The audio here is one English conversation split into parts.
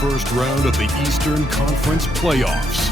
first round of the Eastern Conference playoffs.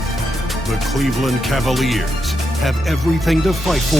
The Cleveland Cavaliers have everything to fight for.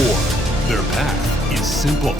Their path is simple.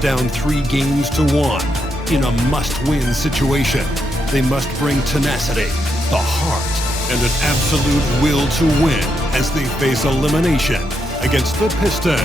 Down 3 games to 1 in a must-win situation. They must bring tenacity, the heart, and an absolute will to win as they face elimination against the Pistons.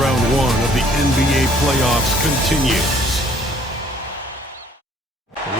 Round 1 of the NBA playoffs continues.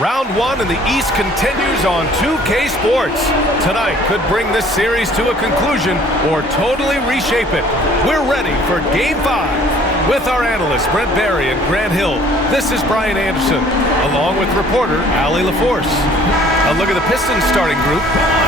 Round 1 in the East continues on 2K Sports. Tonight could bring this series to a conclusion or totally reshape it. We're ready for Game 5. With our analysts Brent Barry and Grant Hill, this is Brian Anderson, along with reporter Allie LaForce. A look at the Pistons starting group.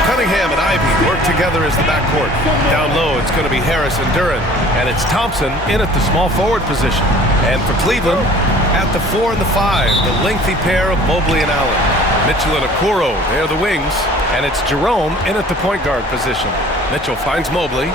Cunningham and Ivy work together as the backcourt. Down low, it's going to be Harris and Duren, and it's Thompson in at the small forward position. And for Cleveland, at the 4 and the 5, the lengthy pair of Mobley and Allen. Mitchell and Okoro, they're the wings, and it's Jerome in at the point guard position. Mitchell finds Mobley.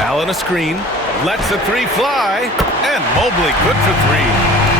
Allen a screen, lets the 3 fly, and Mobley good for 3.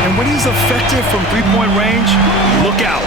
And when he's effective from three-point range, look out.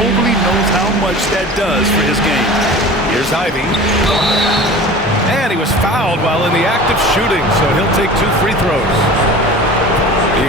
Mobley knows how much that does for his game. Here's Ivy. And he was fouled while in the act of shooting, so he'll take 2 free throws.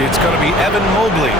It's going to be Evan Mobley.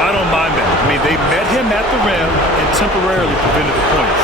I don't mind that. I mean, they met him at the rim and temporarily prevented the points.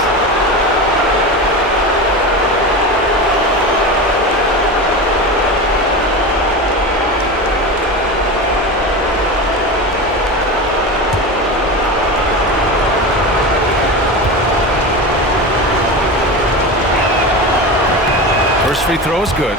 First free throw is good.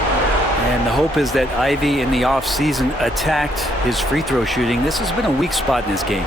And the hope is that Ivy in the offseason attacked his free throw shooting. This has been a weak spot in this game.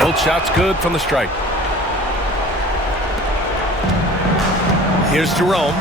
Both shots good from the stripe. Here's Jerome.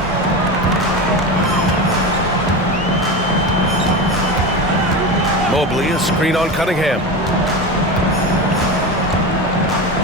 Mobley, a screen on Cunningham.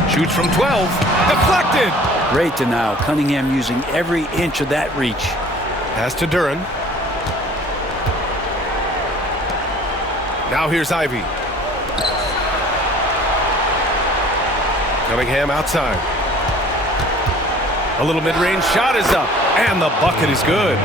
Shoots from 12. Deflected! Great denial. Cunningham using every inch of that reach. Pass to Duren. Now here's Ivy. Cunningham outside. A little mid-range shot is up, and the bucket is good.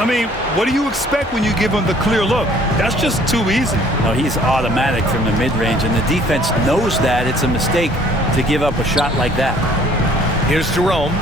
I mean, what do you expect when you give him the clear look? That's just too easy. No, he's automatic from the mid-range, and the defense knows that. It's a mistake to give up a shot like that. Here's Jerome.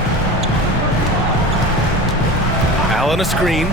Allen a screen.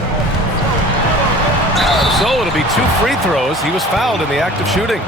So it'll be 2 free throws. He was fouled in the act of shooting.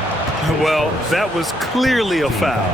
Well, that was clearly a foul.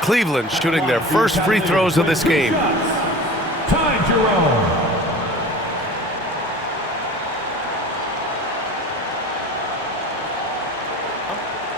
Cleveland shooting their first free throws of this game. Ty Jerome.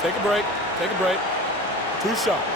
Take a break. Take a break. 2 shots.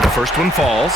The first one falls.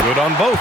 Good on both.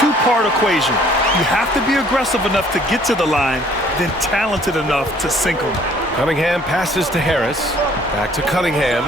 2-part equation. You have to be aggressive enough to get to the line, then talented enough to sink them. Cunningham passes to Harris. Back to Cunningham.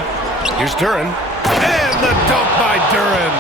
Here's Duren. And the dunk by Duren.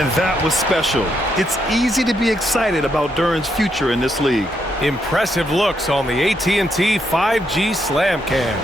And that was special. It's easy to be excited about Duren's future in this league. Impressive looks on the AT&T 5G Slam Cam.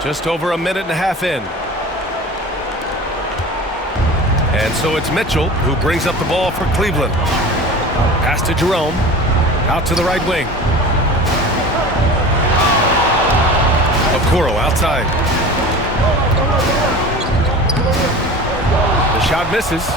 Just over a minute and a half in. And so it's Mitchell who brings up the ball for Cleveland. Pass to Jerome. Out to the right wing. Okoro outside. The shot misses.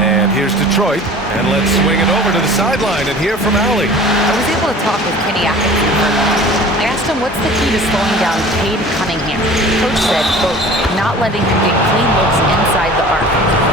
And And here's Detroit. And let's swing it over to the sideline and hear from Allie. I was able to talk with Kenny Atkinson for a moment. I asked him what's the key to slowing down Cade Cunningham. Coach said, quote, not letting him get clean looks inside the arc.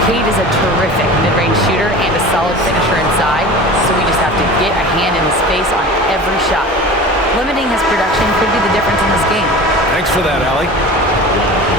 Cade is a terrific mid-range shooter and a solid finisher inside, so we just have to get a hand in his face on every shot. Limiting his production could be the difference in this game. Thanks for that, Allie.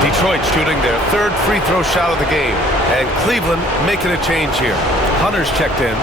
Detroit shooting their third free throw shot of the game. And Cleveland making a change here. Hunter's checked in.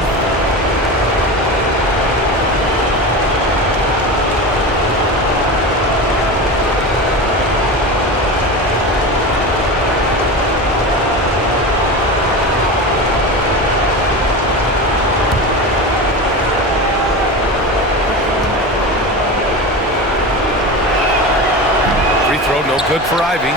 Free throw, no good for Ivy.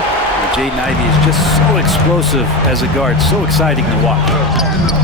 Jaden Ivey is just so explosive as a guard, so exciting to watch.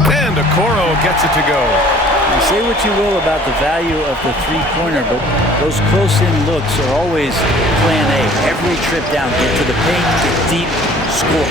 And Okoro gets it to go. You say what you will about the value of the three-pointer, but those close-in looks are always plan A. Every trip down, get to the paint, get deep, score.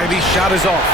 Ivy's shot is off.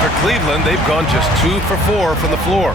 For Cleveland, they've gone just 2 for 4 from the floor.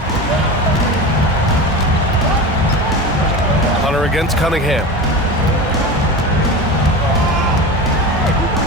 Hunter against Cunningham.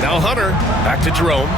Now Hunter, back to Jerome.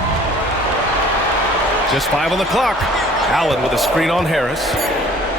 Just 5 on the clock. Allen with a screen on Harris.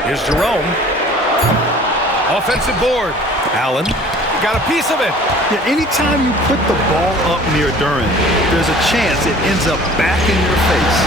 Here's Jerome. Offensive board. Allen got a piece of it. Yeah, anytime you put the ball up near Duren, there's a chance it ends up back in your face.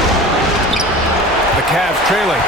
The Cavs trailing.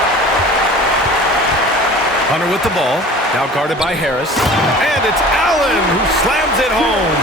Hunter with the ball. Now guarded by Harris. And it's Allen who slams it home.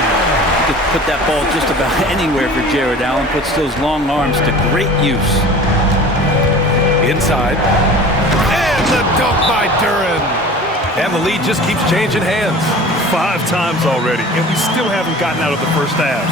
You could put that ball just about anywhere for Jared Allen. Puts those long arms to great use. Inside. And the dunk by Duren. And the lead just keeps changing hands. 5 times already, and we still haven't gotten out of the first half.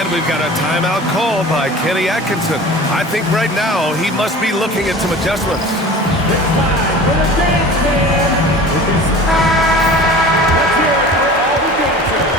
And we've got a timeout called by Kenny Atkinson. I think right now he must be looking at some adjustments. It's time for the dance man. Let's hear it for all the dancers.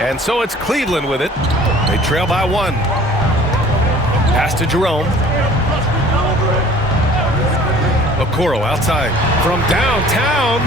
And so it's Cleveland with it. They trail by 1. Pass to Jerome. Okoro outside from downtown.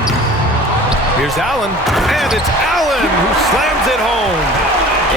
Here's Allen, and it's Allen who slams it home.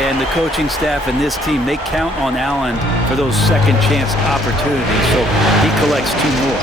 And the coaching staff and this team, they count on Allen for those second chance opportunities, so he collects 2 more.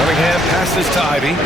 Cunningham passes to Ivy.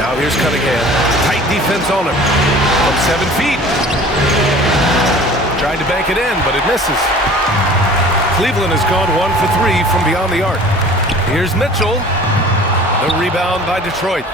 Now here's Cunningham. Tight defense on him from 7 feet. Tried to bank it in, but it misses. Cleveland has gone 1 for 3 from beyond the arc. Here's Mitchell. The rebound by Detroit.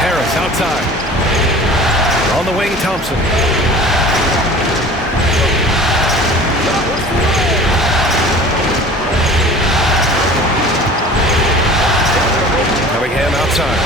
Harris outside. On the wing, Thompson. Cunningham outside.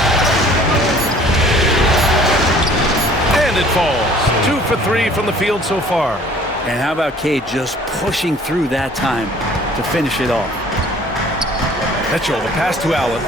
And it falls. 2 for 3 from the field so far. And how about Cade just pushing through that time to finish it off? Mitchell, the pass to Allen.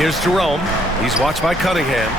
Here's Jerome. He's watched by Cunningham.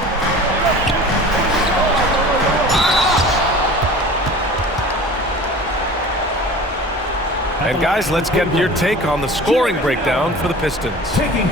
And guys, let's get your take on the scoring breakdown for the Pistons.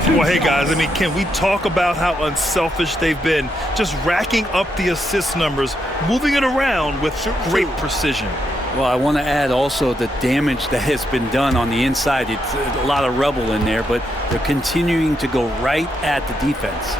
Well, hey guys, I mean, can we talk about how unselfish they've been? Just racking up the assist numbers, moving it around with great precision. Well, I want to add also the damage that has been done on the inside. It's a lot of rubble in there, but they're continuing to go right at the defense.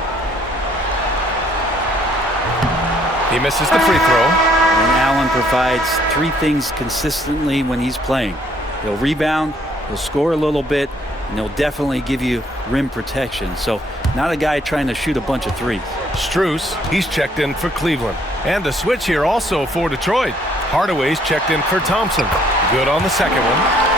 He misses the free throw. And Allen provides 3 things consistently when he's playing. He'll rebound, he'll score a little bit, and he'll definitely give you rim protection. So not a guy trying to shoot a bunch of threes. Strus, he's checked in for Cleveland. And the switch here also for Detroit. Hardaway's checked in for Thompson. Good on the second one.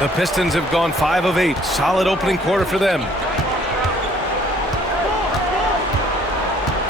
The Pistons have gone 5 of 8. Solid opening quarter for them.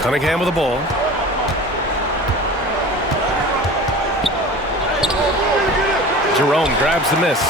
Cunningham with the ball. Jerome grabs the miss.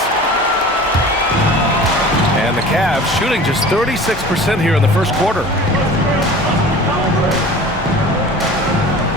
And the Cavs shooting just 36% here in the first quarter.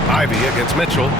Ivy against Mitchell.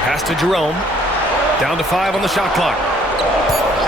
Pass to Jerome. Down to 5 on the shot clock.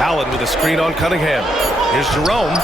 Allen with a screen on Cunningham. Here's Jerome.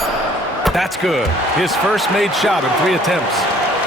That's good. His first made shot in 3 attempts.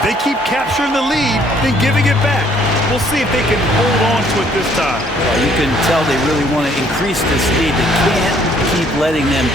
They keep capturing the lead, then giving it back. We'll see if they can hold on to it this time. Well, you can tell they really want to increase this lead. They can't keep letting them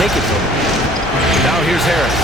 take it from them. Now here's Harris.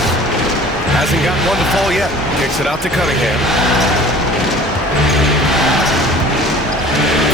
Hasn't got one to fall yet. Kicks it out to Cunningham.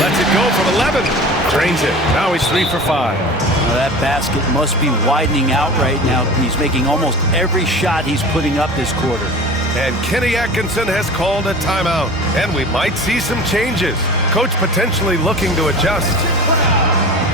Lets it go from 11. Drains it. Now he's 3 for 5. Now that basket must be widening out right now. He's making almost every shot he's putting up this quarter. And Kenny Atkinson has called a timeout. And we might see some changes. Coach potentially looking to adjust.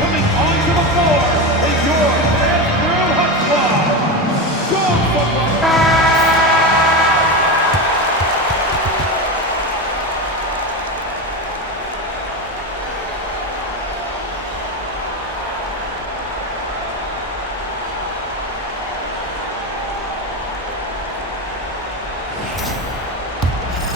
Coming onto the floor is your Nashville Hot Squad. Go football.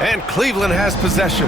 And Cleveland has possession.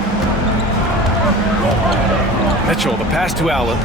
Mitchell, the pass to Allen.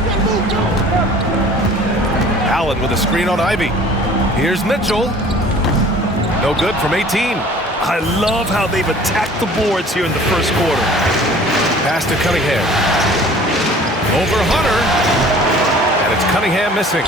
Allen with a screen on Ivy. Here's Mitchell. No good from 18. I love how they've attacked the boards here in the first quarter. Pass to Cunningham. Over Hunter. And it's Cunningham missing.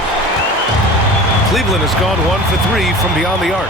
Cleveland has gone 1 for 3 from beyond the arc.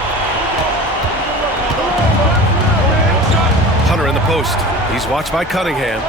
Hunter in the post. He's watched by Cunningham.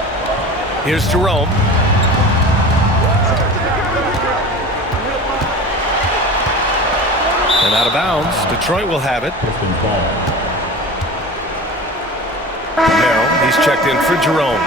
Here's Jerome. And out of bounds. Detroit will have it. Merrill, he's checked in for Jerome.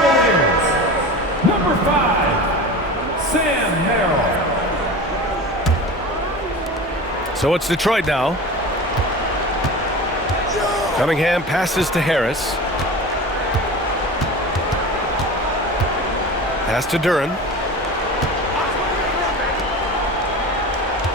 Number 5, Sam Merrill. So it's Detroit now. Cunningham passes to Harris. Pass to Duran.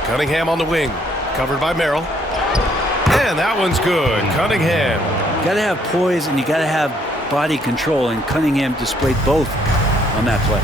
Cunningham on the wing. Covered by Merrill. And that one's good. Cunningham. You got to have poise and you got to have body control, and Cunningham displayed both on that play.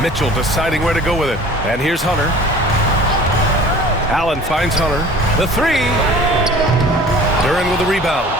Mitchell deciding where to go with it. And here's Hunter. Allen finds Hunter. The 3. Duran with the rebound.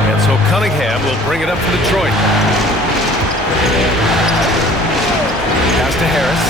And so Cunningham will bring it up for Detroit. Pass to Harris.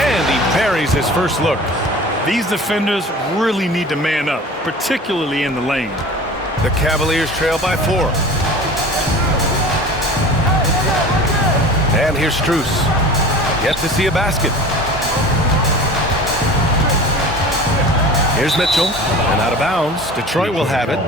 And he buries his first look. These defenders really need to man up, particularly in the lane. The Cavaliers trail by 4. And here's Strus. Yet to see a basket. Here's Mitchell, and out of bounds. Detroit will have it.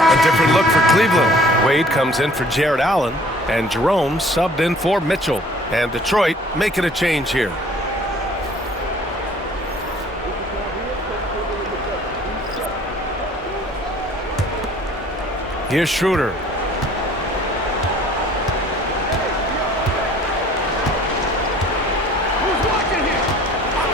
A different look for Cleveland. Wade comes in for Jared Allen, and Jerome subbed in for Mitchell. And Detroit making a change here. Here's Schroeder.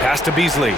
Pass to Beasley.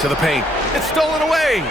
To the paint. It's stolen away.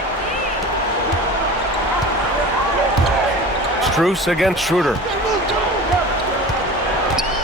Strus against Schroeder.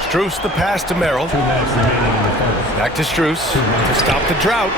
Strus the pass to Merrill. Back to Strus to stop the drought.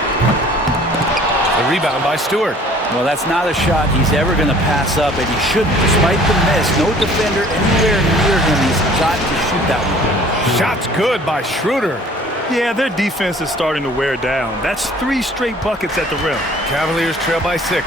The rebound by Stewart. Well, that's not a shot he's ever going to pass up, and he shouldn't. Despite the miss, no defender anywhere near him. He's got to shoot that one. Shot's good by Schroeder. Yeah, their defense is starting to wear down. That's 3 straight buckets at the rim. Cavaliers trail by 6.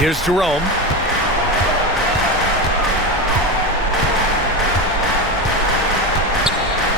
Here's Jerome.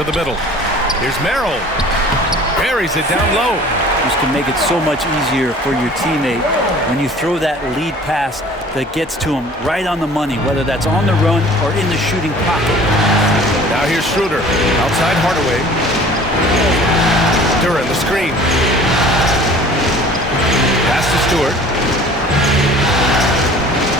to the middle. Here's Merrill. Buries it down low. This can make it so much easier for your teammate when you throw that lead pass that gets to him right on the money, whether that's on the run or in the shooting pocket. Now here's Schroeder. Outside Hardaway. Duran, the screen. Pass to Stewart.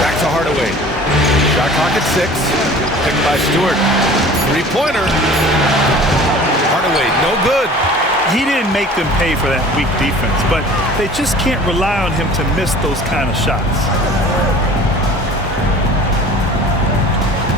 Back to Hardaway. Shot clock at 6. Picked by Stewart. Three-pointer. Hardaway, no good. He didn't make them pay for that weak defense, but they just can't rely on him to miss those kind of shots.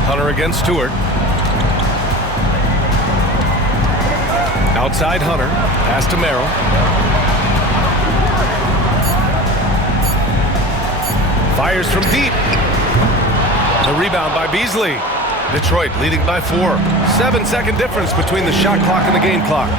Hunter against Stewart. Outside Hunter. Pass to Merrill. Fires from deep. The rebound by Beasley. Detroit leading by 4. 7-second difference between the shot clock and the game clock.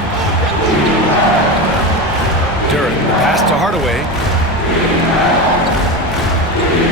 Duran, pass to Hardaway.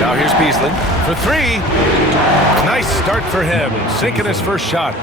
Now here's Beasley for 3. Nice start for him, sinking his first shot.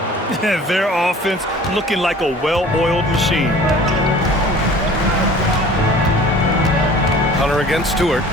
Their offense looking like a well-oiled machine. Hunter against Stewart.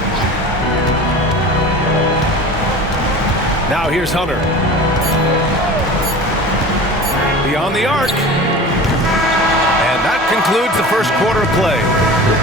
Now here's Hunter. Beyond the arc. And that concludes the first quarter of play.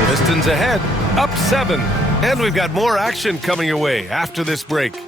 Pistons ahead, up 7. And we've got more action coming your way after this break.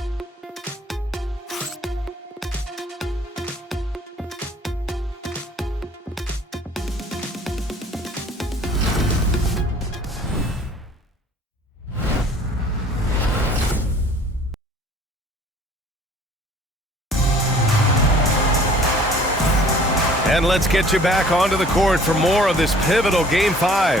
And let's get you back onto the court for more of this pivotal Game 5.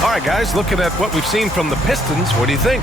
All right, guys, looking at what we've seen from the Pistons, what do you think?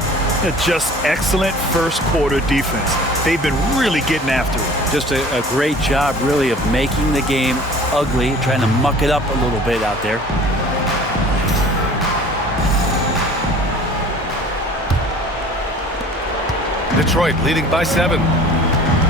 Just excellent first quarter defense. They've been really getting after it. Just a great job, really, of making the game ugly, trying to muck it up a little bit out there. Detroit leading by 7.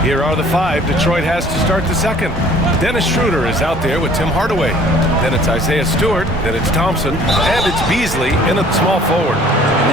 Here are the 5 Detroit has to start the second. Dennis Schroeder is out there with Tim Hardaway. Then it's Isaiah Stewart, then it's Thompson, and it's Beasley in at small forward.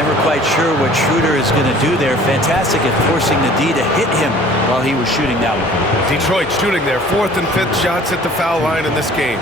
Never quite sure what Schroeder is going to do there. Fantastic at forcing the D to hit him while he was shooting that one. Detroit shooting their 4th and 5th shots at the foul line in this game.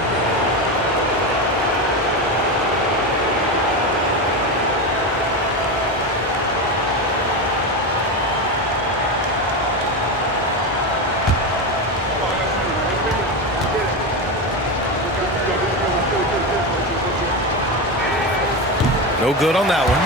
No good on that one.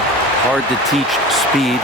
Hard to teach speed,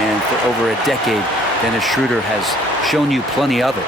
and for over a decade, Dennis Schroeder has shown you plenty of it.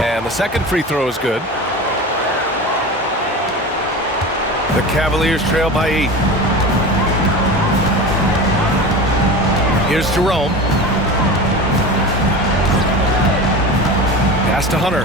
And the second free throw is good. The Cavaliers trail by 8. Here's Jerome. Pass to Hunter.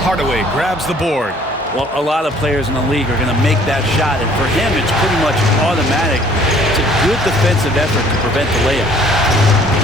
Hardaway grabs the board. Well, a lot of players in the league are going to make that shot, and for him, it's pretty much automatic. It's a good defensive effort to prevent the layup.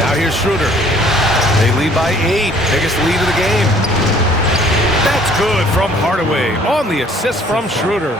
Now here's Schroeder. They lead by 8. Biggest lead of the game. That's good from Hardaway on the assist from Schroeder.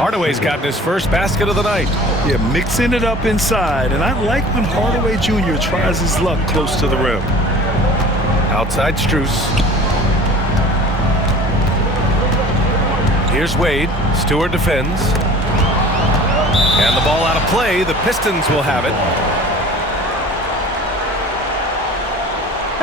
Hardaway's gotten his first basket of the night. Yeah, mixing it up inside, and I like when Hardaway Jr. tries his luck close to the rim. Outside Strus. Here's Wade. Stewart defends. And the ball out of play. The Pistons will have it.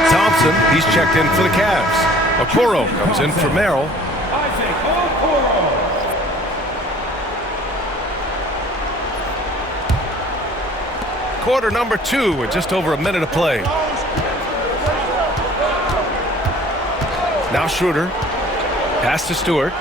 Thompson, he's checked in for the Cavs. Okoro comes in for Merrill. Quarter number 2 with just over a minute of play. Now Schroeder. Pass to Stewart.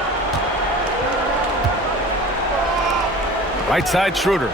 Right side Schroeder.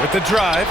With the drive.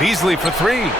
Beasley for three.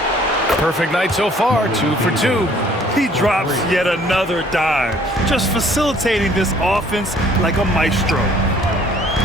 Perfect night so far, 2 for 2. He drops yet another dime, just facilitating this offense like a maestro.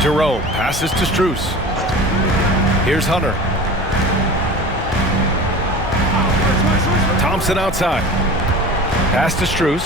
Jerome passes to Strus. Here's Hunter. Thompson outside. Pass to Strus.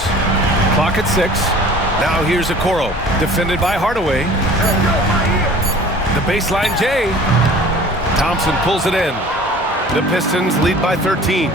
Clock at 6. Now here's Okoro, defended by Hardaway. The baseline J. Thompson pulls it in. The Pistons lead by 13.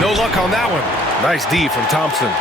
No luck on that one. Nice D from Thompson.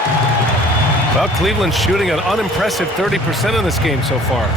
Well, Cleveland's shooting an unimpressive 30% in this game so far.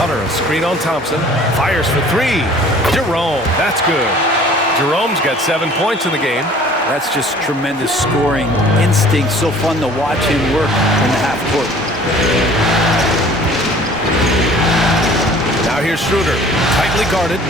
Hunter, a screen on Thompson. Fires for three. Jerome, that's good. Jerome's got 7 points in the game. That's just tremendous scoring instinct. So fun to watch him work in the half court. Now here's Schroeder, tightly guarded.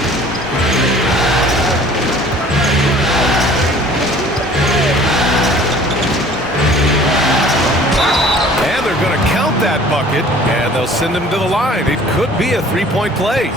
And they're going to count that bucket, and they'll send him to the line. It could be a three-point play.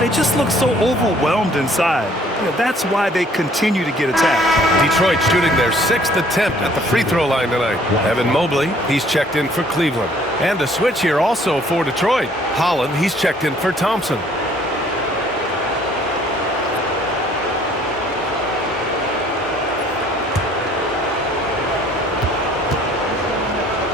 They just look so overwhelmed inside. That's why they continue to get attacked. Detroit shooting their 6th attempt at the free throw line tonight. Evan Mobley, he's checked in for Cleveland. And a switch here also for Detroit. Holland, he's checked in for Thompson.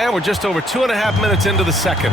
And we're just over 2.5 minutes into the second.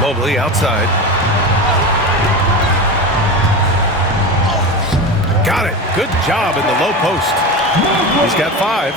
Mobley outside. Got it. Good job in the low post. He's got 5.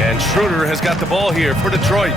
And Schroeder has got the ball here for Detroit.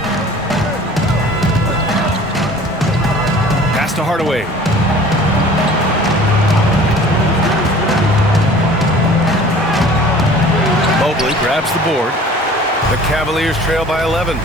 Pass to Hardaway. Mobley grabs the board. The Cavaliers trail by 11.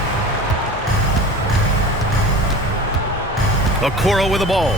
Okoro with the ball.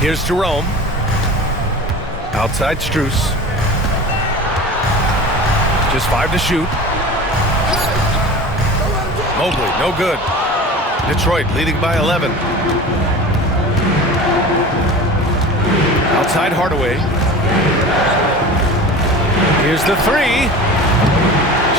Here's Jerome. Outside Strus. Just 5 to shoot. Mobley, no good. Detroit leading by 11. Outside Hardaway. Here's the 3.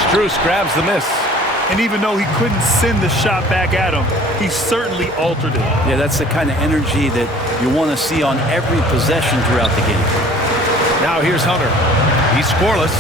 Strus grabs the miss. And even though he couldn't send the shot back at him, he certainly altered it. Yeah, that's the kind of energy that you want to see on every possession throughout the game. Now here's Hunter. He's scoreless.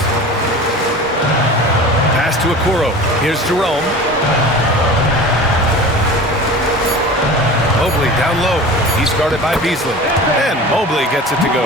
Pass to Okoro. Here's Jerome. Mobley down low. He's guarded by Beasley. And Mobley gets it to go.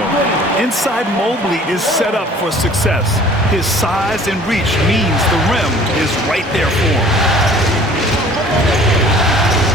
Inside Mobley is set up for success. His size and reach means the rim is right there for him.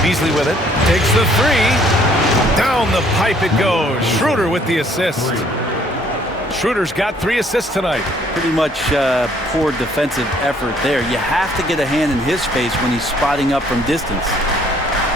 Beasley with it. Takes the 3. Down the pipe it goes. Schroeder with the assist. Schroeder's got 3 assists tonight. Pretty much poor defensive effort there. You have to get a hand in his face when he's spotting up from distance.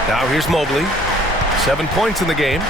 Now here's Mobley. 7 points in the game.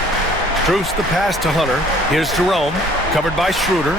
Strus the pass to Hunter. Here's Jerome, covered by Schroeder.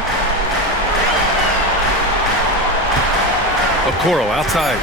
Okoro outside.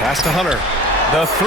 Pass to Hunter. The 3.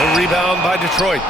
The rebound by Detroit.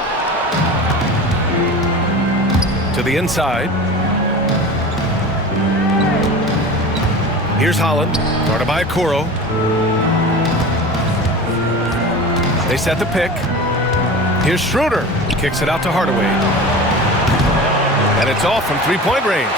To the inside. Here's Holland, guarded by Okoro. They set the pick. Here's Schroeder. Kicks it out to Hardaway. And it's off from three-point range.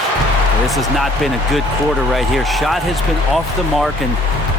This has not been a good quarter right here. Shot has been off the mark, and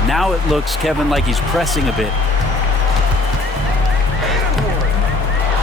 now it looks, Kevin, like he's pressing a bit.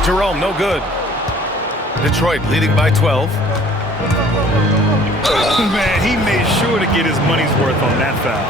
Jerome, no good. Detroit leading by 12. Man, he made sure to get his money's worth on that foul.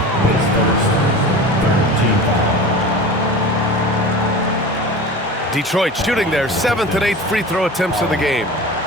Detroit shooting their 7th and 8th free throw attempts of the game.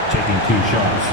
Taking 2 shots.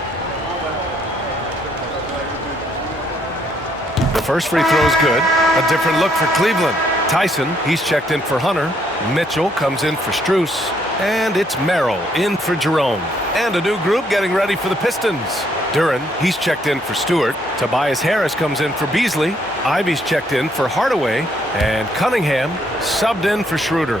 first free throw is good. A different look for Cleveland. Tyson, he's checked in for Hunter. Mitchell comes in for Strus. And it's Merrill in for Jerome. And a new group getting ready for the Pistons. Duren, he's checked in for Stewart. Tobias Harris comes in for Beasley. Ivy's checked in for Hardaway. And Cunningham subbed in for Schroeder.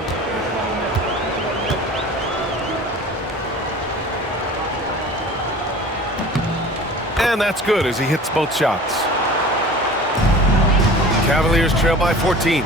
And that's good as he hits both shots. Cavaliers trail by 14.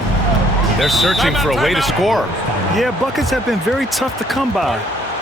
They're searching for a way to score. Yeah, buckets have been very tough to come by.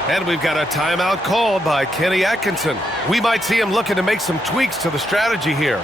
And we've got a timeout called by Kenny Atkinson. We might see him looking to make some tweaks to the strategy here.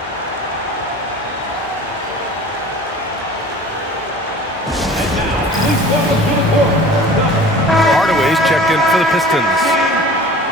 Hardaway's checked in for the Pistons.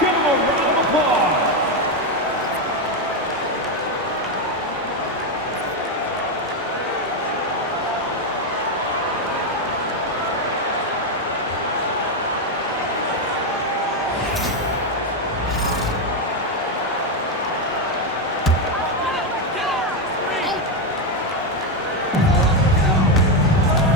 Give him a round of applause.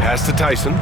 Pass to Tyson.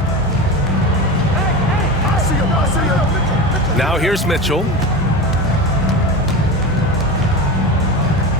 Now here's Mitchell.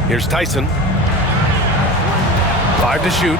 Here's Tyson. 5 to shoot.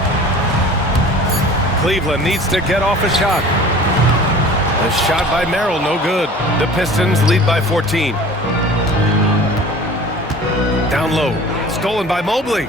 Cleveland needs to get off a shot. A shot by Merrill, no good. The Pistons lead by 14. Down low. Stolen by Mobley.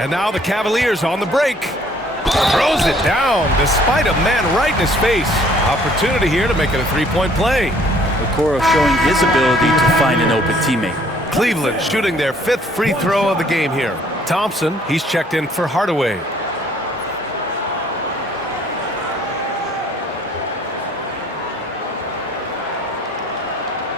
And now the Cavaliers on the break. Throws it down despite a man right in his face. Opportunity here to make it a three-point play. Okoro showing his ability to find an open teammate. Cleveland shooting their 5th free throw of the game here. Thompson, he's checked in for Hardaway.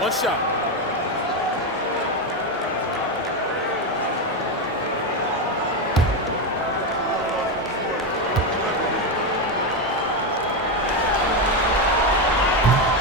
One shot.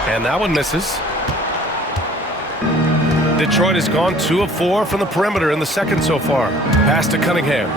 And that one misses. Detroit has gone 2 of 4 from the perimeter in the second so far. Pass to Cunningham.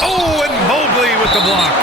Oh, and Mobley with the block.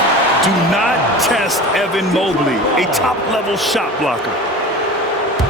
Do not test Evan Mobley, a top-level shot blocker.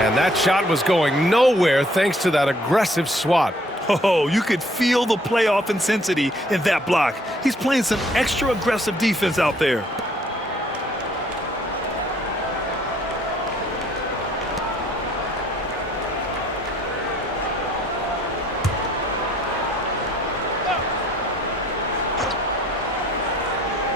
And that shot was going nowhere thanks to that aggressive swat. Oh, you could feel the playoff intensity in that block. He's playing some extra aggressive defense out there.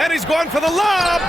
And he's going for the lob.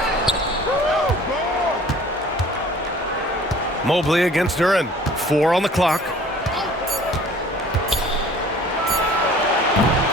Mobley against Duren. 4 on the clock.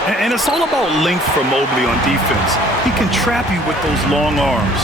And it's all about length for Mobley on defense. He can trap you with those long arms.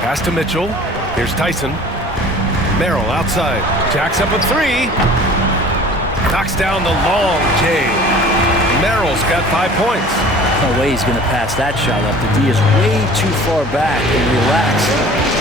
Pass to Mitchell. Here's Tyson. Merrill outside. Jacks up a 3. Knocks down the long J. Merrill's got 5 points. No way he's going to pass that shot up. The D is way too far back and relaxed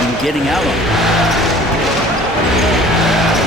in getting out of it.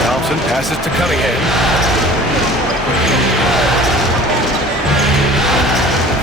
Thompson passes to Cunningham.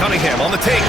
Cunningham on the take.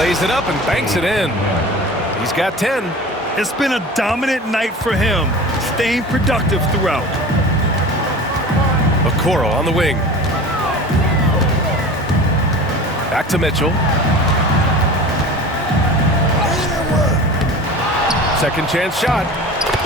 Lays it up and banks it in. He's got 10. It's been a dominant night for him, staying productive throughout. Okoro on the wing. Back to Mitchell. Second chance shot.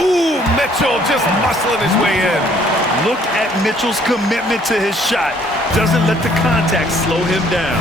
Ooh, Mitchell just muscling his way in. Look at Mitchell's commitment to his shot. Doesn't let the contact slow him down.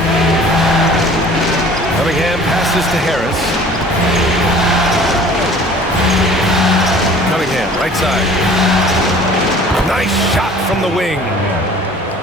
Cunningham passes to Harris. Cunningham, right side. Nice shot from the wing.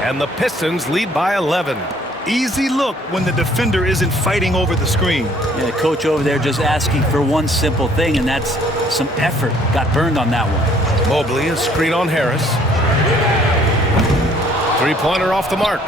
And the Pistons lead by 11. Easy look when the defender isn't fighting over the screen. Yeah, coach over there just asking for one simple thing, and that's some effort. Got burned on that one. Mobley, a screen on Harris. 3-pointer off the mark.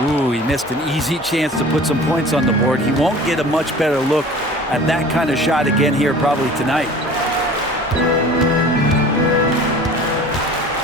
Ooh, he missed an easy chance to put some points on the board. He won't get a much better look at that kind of shot again here probably tonight.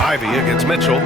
Ivy against Mitchell.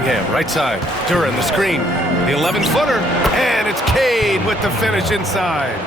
Cunningham, right side. Duran, the screen. The 11-footer. And it's Cade with the finish inside.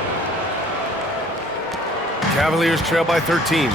Cavaliers trail by 13.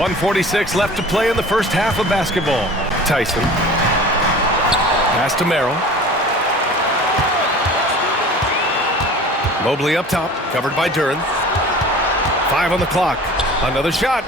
1:46 left to play in the first half of basketball. Tyson. Pass to Merrill. Mobley up top, covered by Duran. 5 on the clock. Another shot.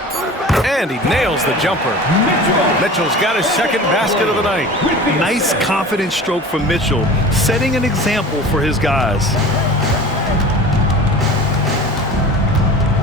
And he nails the jumper. Mitchell's got his second basket of the night. Nice confident stroke from Mitchell, setting an example for his guys.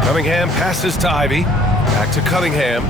Cunningham passes to Ivy. Back to Cunningham.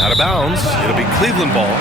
Out of bounds. It'll be Cleveland ball.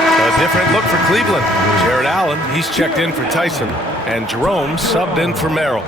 A different look for Cleveland. Jared Allen, he's checked in for Tyson. And Jerome subbed in for Merrill.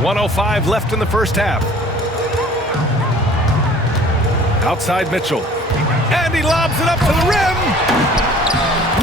.105 left in the first half. Outside Mitchell. And he lobs it up to the rim.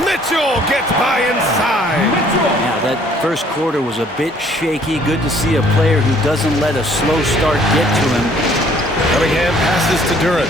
Mitchell gets by inside. Yeah, that first quarter was a bit shaky. Good to see a player who doesn't let a slow start get to him. Cunningham passes to Duran.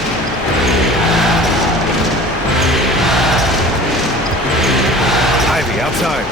Ivy outside.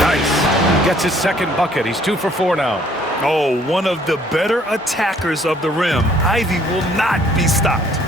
Nice. Gets his second bucket. He's 2 for 4 now. Oh, one of the better attackers of the rim. Ivy will not be stopped.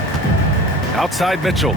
Outside Mitchell.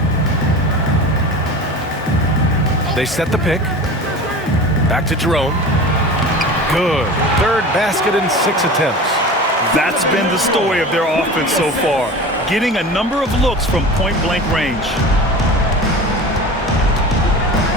They set the pick. Back to Jerome. Good. Third basket in 6 attempts. That's been the story of their offense so far, getting a number of looks from point-blank range.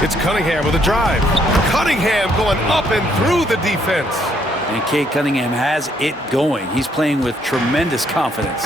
It's Cunningham with a drive. Cunningham going up and through the defense. And Cade Cunningham has it going. He's playing with tremendous confidence.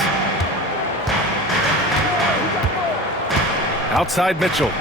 Outside Mitchell.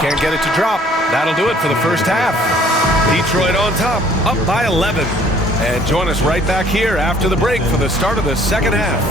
Can't get it to drop. That'll do it for the first half. Detroit on top, up by 11. And join us right back here after the break for the start of the second half.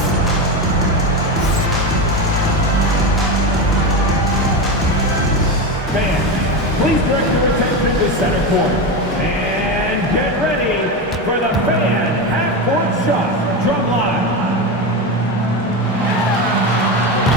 Fans, please direct your attention to center court. And get ready for the fan half-court shot drum line.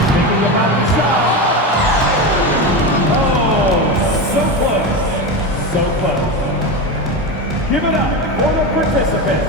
Thinking about the shot. So close, so close. Give it up for the participants.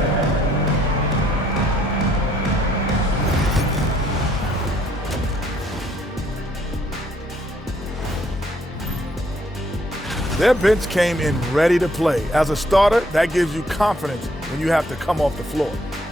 Their bench came in ready to play. As a starter, that gives you confidence when you have to come off the floor.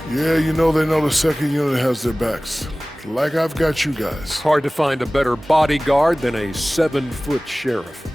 Yeah, they know the second unit has their backs. Like I've got you guys. Hard to find a better bodyguard than a 7-foot sheriff.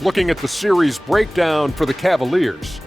Looking at the series breakdown for the Cavaliers.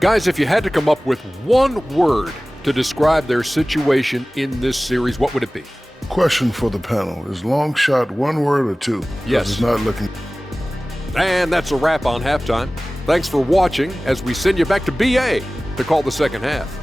Guys, if you had to come up with one word to describe their situation in this series, what would it be? Question for the panel. Is long shot one word or two? Yes. It's not looking. And that's a wrap on halftime. Thanks for watching as we send you back to BA to call the second half.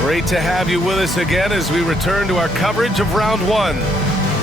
Great to have you with us again as we return to our coverage of round 1.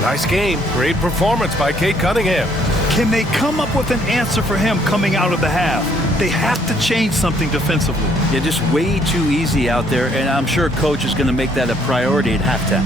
Nice game. Great performance by Cade Cunningham. Can they come up with an answer for him coming out of the half? They have to change something defensively. Yeah, just way too easy out there, and I'm sure coach is going to make that a priority at halftime.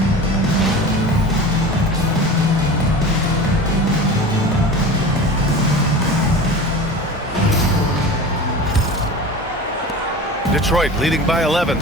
Detroit leading by 11.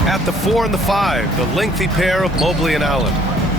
At the 4 and the 5, the lengthy pair of Mobley and Allen.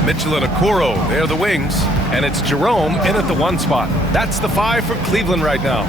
Mitchell and Okoro, they're the wings. And it's Jerome in at the 1 spot. That's the 5 for Cleveland right now.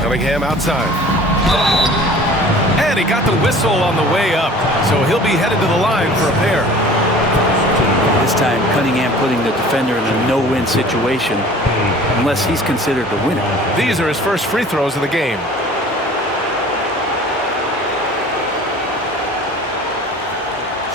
Cunningham outside. And he got the whistle on the way up, so he'll be headed to the line for a pair. This time, Cunningham putting the defender in a no-win situation, unless he's considered the winner. These are his first free throws of the game.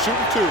Shooting 2.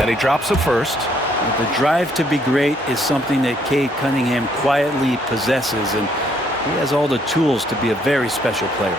And he drops a first. The drive to be great is something that Cade Cunningham quietly possesses, and he has all the tools to be a very special player.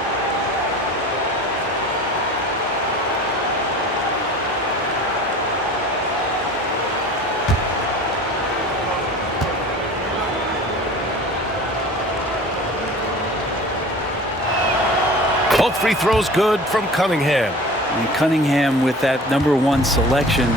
Both free throws good from Cunningham. And Cunningham, with that #1 selection,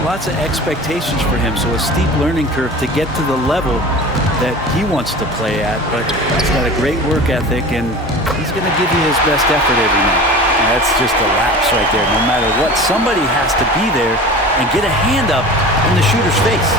lots of expectations for him, so a steep learning curve to get to the level that he wants to play at, but he's got a great work ethic, and he's going to give you his best effort every night. And that's just a lapse right there. No matter what, somebody has to be there and get a hand up in the shooter's face.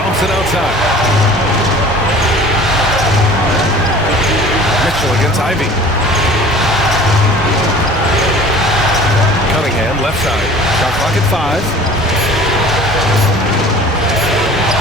Thompson outside. Mitchell against Ivy. Cunningham left side. Shot clock at 5.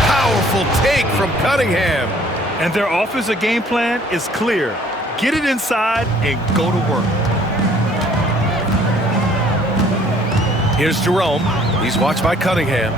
Powerful take from Cunningham. And their offensive game plan is clear. Get it inside and go to work. Here's Jerome. He's watched by Cunningham.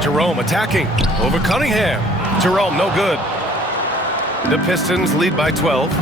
Jerome attacking over Cunningham. Jerome no good. The Pistons lead by 12.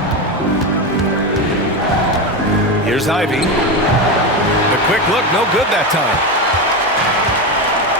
Here's Ivy. The quick look, no good that time.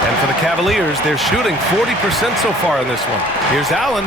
And for the Cavaliers, they're shooting 40% so far in this one. Here's Allen.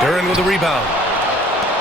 Duren with a rebound.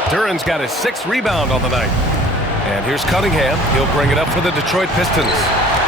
Duren's got his 6th rebound on the night. And here's Cunningham. He'll bring it up for the Detroit Pistons.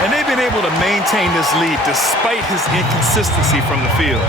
And they've been able to maintain this lead despite his inconsistency from the field.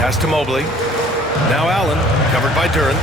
Pass to Mobley. Now Allen, covered by Duren.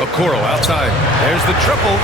Okoro outside. There's the triple.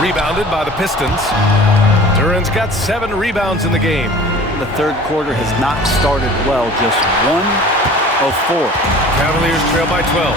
Rebounded by the Pistons. Duren's got 7 rebounds in the game. The third quarter has not started well, just 1 of 4. Cavaliers trail by 12.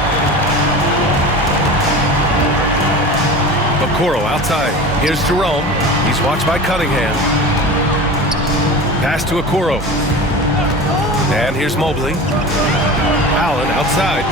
Okoro outside. Here's Jerome. He's watched by Cunningham. Pass to Okoro. And here's Mobley. Allen outside.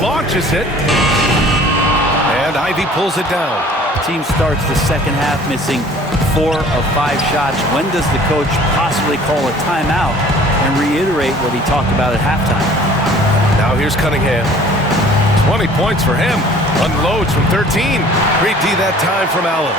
Launches it. And Ivy pulls it down. Team starts the second half missing 4 of 5 shots. When does the coach possibly call a timeout and reiterate what he talked about at halftime? Now here's Cunningham. 20 points for him. Unloads from 13. Great D that time from Allen.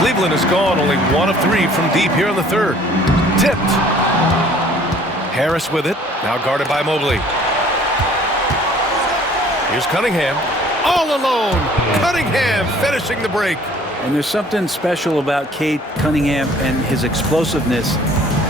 Cleveland has gone only 1 of 3 from deep here in the third. Tipped. Harris with it. Now guarded by Mobley. Here's Cunningham. All alone. Cunningham finishing the break. And there's something special about Cade Cunningham and his explosiveness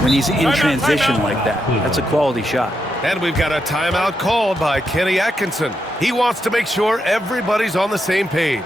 when he's in transition like that. That's a quality shot. And we've got a timeout called by Kenny Atkinson. He wants to make sure everybody's on the same page.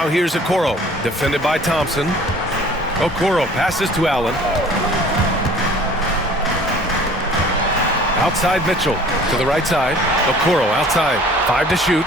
Now here's Okoro, defended by Thompson. Okoro passes to Allen. Outside Mitchell to the right side. Okoro outside. 5 to shoot.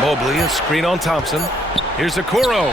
Mobley, a screen on Thompson. Here's Okoro.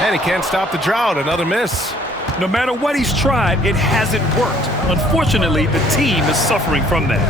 And he can't stop the drought. Another miss. No matter what he's tried, it hasn't worked. Unfortunately, the team is suffering from that.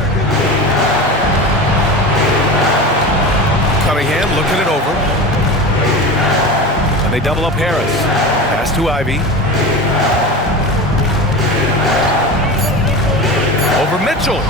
Cunningham looking it over. And they double up Harris. Pass to Ivy. Over Mitchell.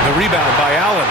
The rebound by Allen.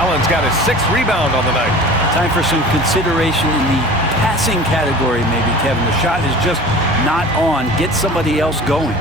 Allen's got his 6th rebound on the night. Time for some consideration in the passing category, maybe, Kevin. The shot is just not on. Get somebody else going.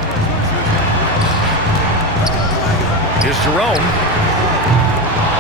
Here's Jerome.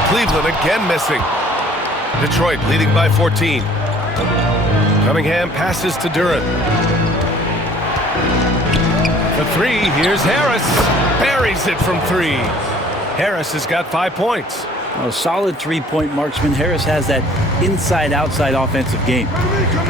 Cleveland again missing. Detroit leading by 14. Cunningham passes to Duren. For 3, here's Harris. Buries it from 3. Harris has got 5 points. A solid 3-point marksman. Harris has that inside-outside offensive game.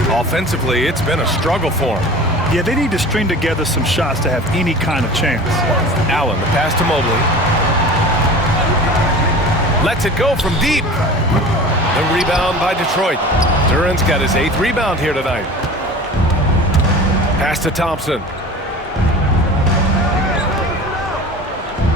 Offensively, it's been a struggle for him. Yeah, they need to string together some shots to have any kind of chance. Allen, the pass to Mobley. Lets it go from deep. The rebound by Detroit. Duren's got his 8th rebound here tonight. Pass to Thompson.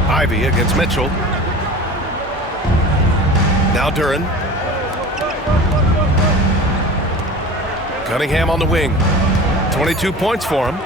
Ivy against Mitchell. Now Duren. Cunningham on the wing. 22 points for him.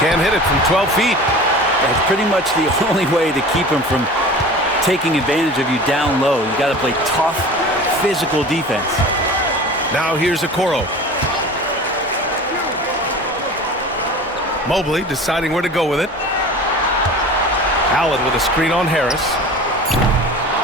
Can't hit it from 12 feet. That's pretty much the only way to keep him from taking advantage of you down low. You got to play tough, physical defense. Now here's Okoro. Mobley deciding where to go with it. Allen with a screen on Harris.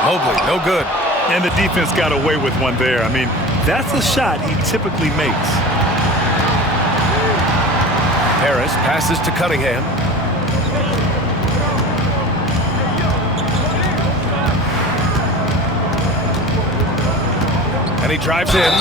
Mobley, no good. And the defense got away with one there. I mean, that's a shot he typically makes. Harris passes to Cunningham. And he drives in.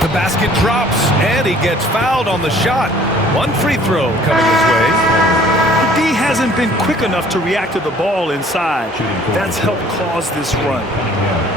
The basket drops, and he gets fouled on the shot. 1 free throw coming his way. The D hasn't been quick enough to react to the ball inside. That's helped cause this run.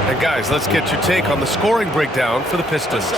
And guys, let's get your take on the scoring breakdown for the Pistons.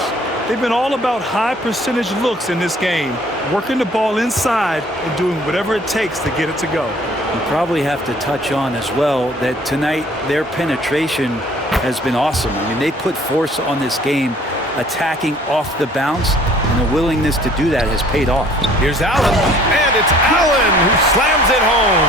They've been all about high percentage looks in this game, working the ball inside and doing whatever it takes to get it to go. You probably have to touch on as well that tonight their penetration has been awesome. I mean, they put force on this game, attacking off the bounce, and the willingness to do that has paid off. Here's Allen, and it's Allen who slams it home.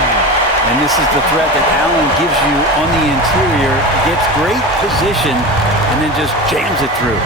And this is the threat that Allen gives you on the interior, gets great position, and then just jams it through.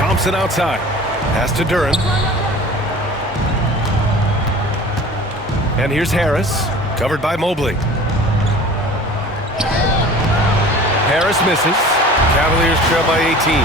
Thompson outside. Pass to Duren. And here's Harris, covered by Mobley. Harris misses. Cavaliers trail by 18.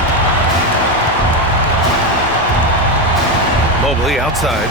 Mobley outside.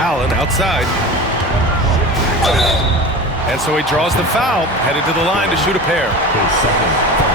Allen outside. And so he draws the foul, headed to the line to shoot a pair.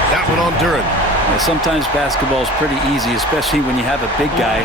That one on Duren. Now, sometimes basketball is pretty easy, especially when you have a big guy.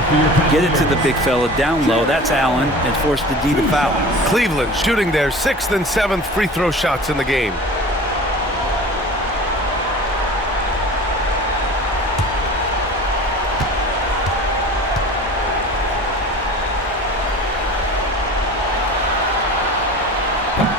Get it to the big fella down low. That's Allen, and force the D to foul. Cleveland shooting their 6th and 7th free throw shots in the game.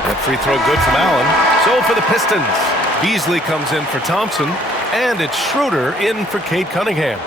That free throw good from Allen. So for the Pistons, Beasley comes in for Thompson, and it's Schroeder in for Cade Cunningham.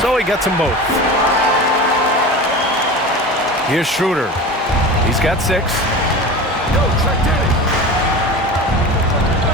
So he gets them both. Here's Schroeder. He's got 6.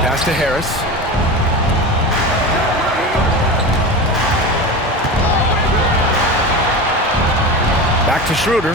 Pass to Harris. Back to Schroeder.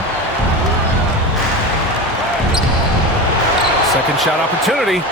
Second shot opportunity,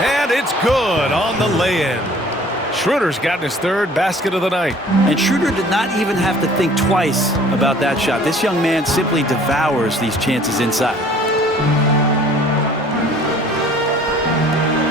and it's good on the lay-in. Schroeder's gotten his third basket of the night. And Schroeder did not even have to think twice about that shot. This young man simply devours these chances inside.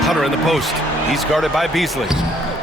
Hunter in the post. He's guarded by Beasley.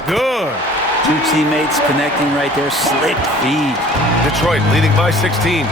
Good. Two teammates connecting right there. Slick feed. Detroit leading by 16.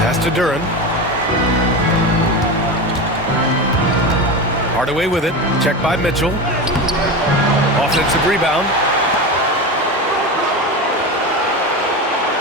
Pass to Duren. Hardaway with it. Checked by Mitchell. Offensive rebound.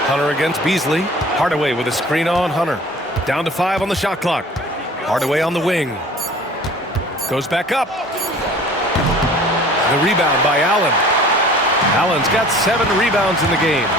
Hunter against Beasley. Hardaway with a screen on Hunter. Down to 5 on the shot clock. Hardaway on the wing. Goes back up. The rebound by Allen. Allen's got 7 rebounds in the game.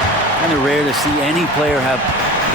Kind of rare to see any player have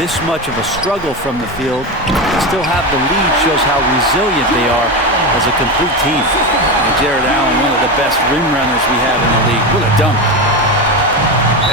this much of a struggle from the field and still have the lead. Shows how resilient they are as a complete team. And Jared Allen, one of the best rim runners we have in the league. What a dunk.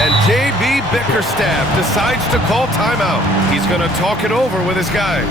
And J.B. Bickerstaff decides to call timeout. He's going to talk it over with his guys.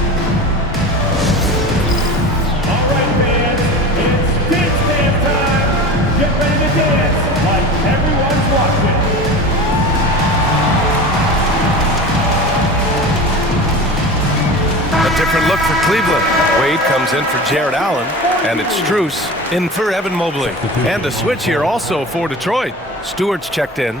Different look for Cleveland. Wade comes in for Jared Allen, and it's Strus in for Evan Mobley. And a switch here also for Detroit. Stewart's checked in.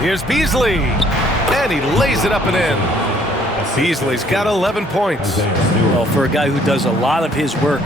Here's Beasley. And he lays it up and in. Beasley's got 11 points. Well, for a guy who does a lot of his work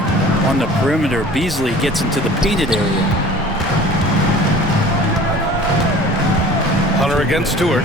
on the perimeter, Beasley gets into the painted area. Hunter against Stewart.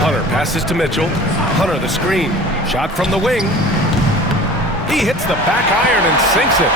Hunter passes to Mitchell. Hunter the screen. Shot from the wing. He hits the back iron and sinks it.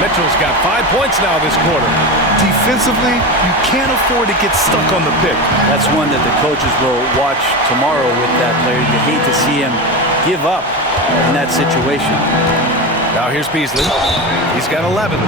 Mitchell's got 5 points now this quarter. Defensively, you can't afford to get stuck on the pick. That's one that the coaches will watch tomorrow with that player. You hate to see him give up in that situation. Now here's Beasley. He's got 11.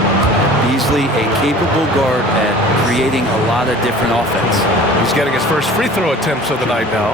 Beasley, a capable guard at creating a lot of different offense. He's getting his first free throw attempts of the night now.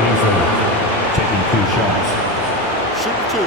Beasley taking 2 shots. Shooting 2.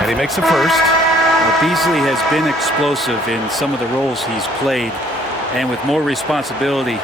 And he makes a first. Well, Beasley has been explosive in some of the roles he's played, and with more responsibility,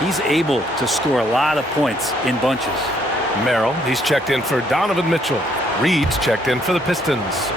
he's able to score a lot of points in bunches. Merrill, he's checked in for Donovan Mitchell. Reed's checked in for the Pistons.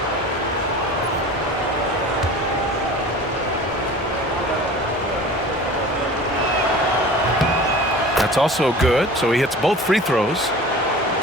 That's also good, so he hits both free throws.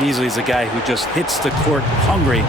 Beasley's a guy who just hits the court hungry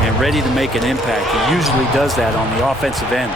and ready to make an impact. He usually does that on the offensive end.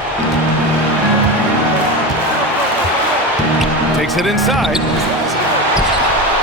Takes it inside.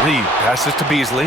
Reed passes to Beasley.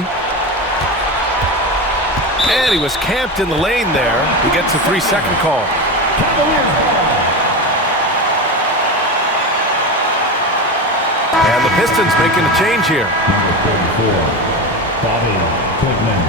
And he was camped in the lane there. He gets a 3-second call. And the Pistons making a change here. Number 34, Bobby Quickman.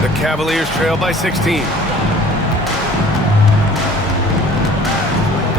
The Cavaliers trail by 16.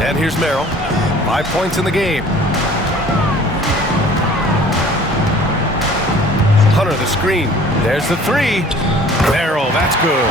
And here's Merrill. 5 points in the game. Hunter the screen. There's the 3. Merrill, that's good.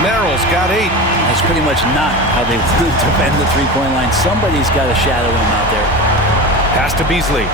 Merrill's got 8. That's pretty much not how they defend the three-point line. Somebody's got to shadow him out there. Pass to Beasley.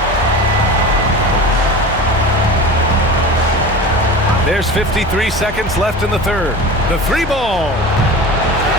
There's 53 seconds left in the third. The 3-ball.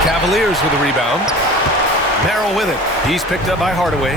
Cavaliers with a rebound. Merrill with it. He's picked up by Hardaway.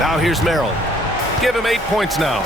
Now here's Merrill. Give him 8 points now.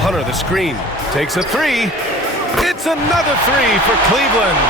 Hunter the screen. Takes a 3. It's It's another three for Cleveland.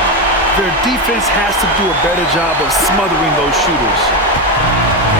Their defense has to do a better job of smothering those shooters.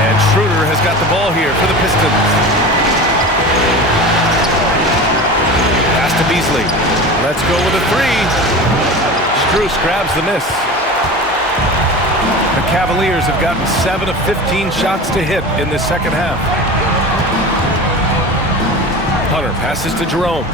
And Schroeder has got the ball here for the Pistons. Pass to Beasley. Let's go with a three. Strus grabs the miss. The Cavaliers have gotten 7 of 15 shots to hit in this second half. Hunter passes to Jerome.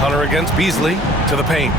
Hunter against Beasley to the paint.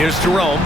Here's Jerome.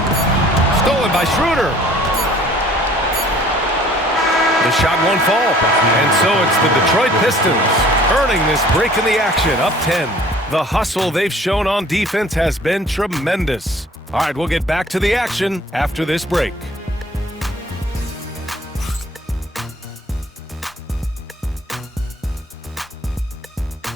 Stolen by Schroeder. The shot won't fall. And so it's the Detroit Pistons earning this break in the action, up 10. The hustle they've shown on defense has been tremendous. All right, we'll get back to the action after this break.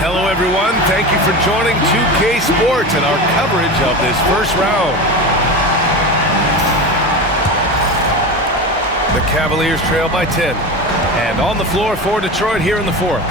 Hello, everyone. Thank you for joining 2K Sports and our coverage of this first round. The Cavaliers trail by 10. And on the floor for Detroit here in the fourth.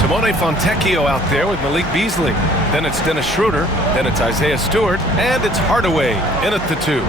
Simone Fontecchio out there with Malik Beasley. Then it's Dennis Schroeder. Then it's Isaiah Stewart. And it's Hardaway in at the 2.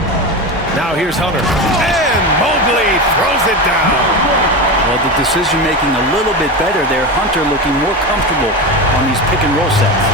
Now here's Hunter. And Mobley throws it down. Well, the decision making a little bit better there. Hunter looking more comfortable on these pick and roll sets.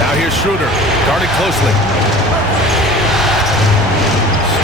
Now here's Schroeder, guarded closely.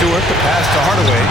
Stewart, the pass to Hardaway.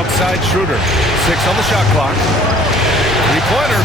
Outside Schroeder, 6 on the shot clock. Three-pointer.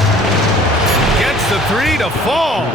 Gets the 3 to fall.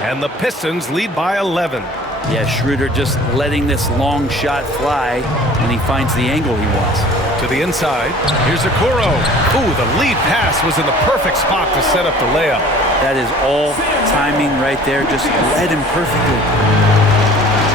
And the Pistons lead by 11. Yeah, Schroeder just letting this long shot fly when he finds the angle he wants. To the inside, here's Okoro. Ooh, the lead pass was in the perfect spot to set up the layup. That is all timing right there, just led him perfectly.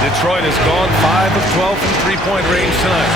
Detroit has gone 5 of 12 from three-point range tonight.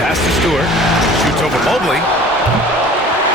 Pass to Stewart, shoots over Mobley,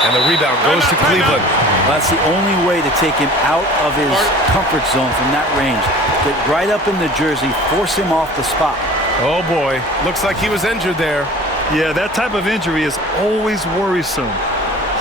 and the rebound goes to Cleveland. Well, that's the only way to take him out of his comfort zone from that range. Get right up in the jersey, force him off the spot. Oh boy, looks like he was injured there. Yeah, that type of injury is always worrisome.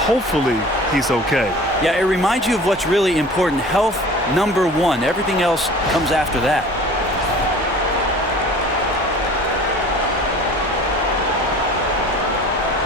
Hopefully, he's okay. Yeah, it reminds you of what's really important. Health, number one. Everything else comes after that.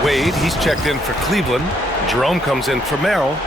Wade, he's checked in for Cleveland. Jerome comes in for Merrill.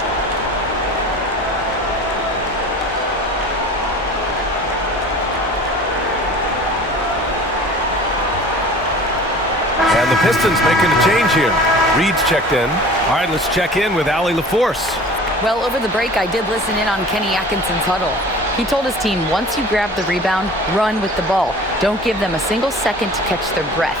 And the Pistons making a change here. Reed's checked in. All right, let's check in with Allie LaForce. Well, over the break, I did listen in on Kenny Atkinson's huddle. He told his team, once you grab the rebound, run with the ball. Don't give them a single second to catch their breath.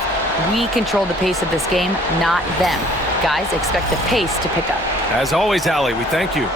We control the pace of this game, not them. Guys, expect the pace to pick up. As always, Allie, we thank you.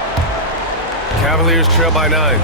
Cavaliers trail by 9.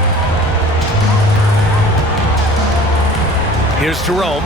Here's Jerome.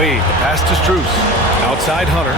Wade, the pass to Strus. Outside Hunter.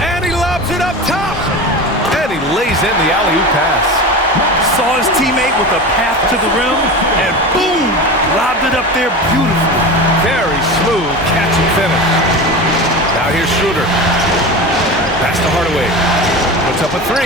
And he lobs it up top. And he lays in the alley-oop pass. Saw his teammate with a path to the rim, and boom! Lobbed it up there beautifully. Very smooth catch and finish. Now here's Schroeder. Pass to Hardaway. Puts up a 3.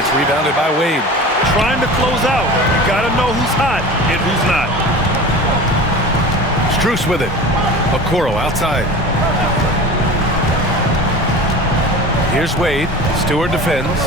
It's rebounded by Wade. Trying to close out. You gotta know who's hot and who's not. Strus with it. Okoro outside. Here's Wade. Stewart defends.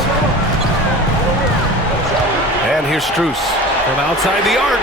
And here's Strus from outside the arc.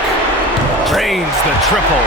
Drains the triple.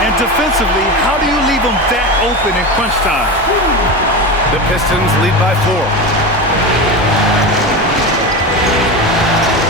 And defensively, how do you leave them that open in crunch time? The Pistons lead by 4.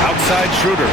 Outside Schroeder.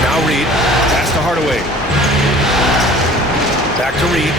Now Reed. Pass to Hardaway. Back to Reed.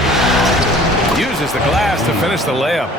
Uses the glass to finish the layup.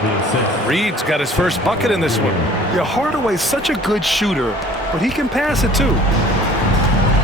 Reed's got his first bucket in this one. Yeah, Hardaway's such a good shooter, but he can pass it too.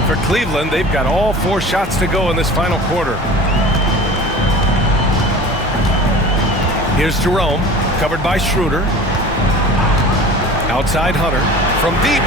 For Cleveland, they've got all 4 shots to go in this final quarter. Here's Jerome, covered by Schroeder. Outside Hunter from deep.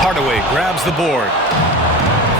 Hardaway grabs the board.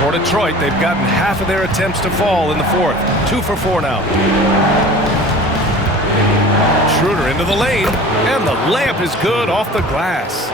For Detroit, they've gotten half of their attempts to fall in the fourth. 2 for 4 now. Schroeder into the lane, and the layup is good off the glass.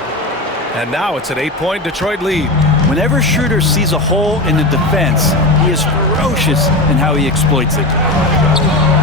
And now it's an 8-point Detroit lead. Whenever Schroeder sees a hole in the defense, he is ferocious in how he exploits it.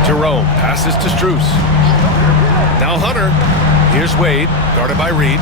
Jerome passes to Strus. Now Hunter. Here's Wade, guarded by Reed.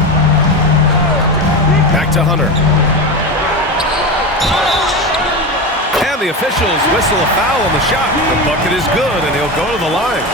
Back to Hunter. And the officials whistle a foul on the shot. The bucket is good, and he'll go to the line.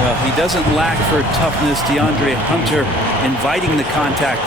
Well, he doesn't lack for toughness, DeAndre Hunter, inviting the contact.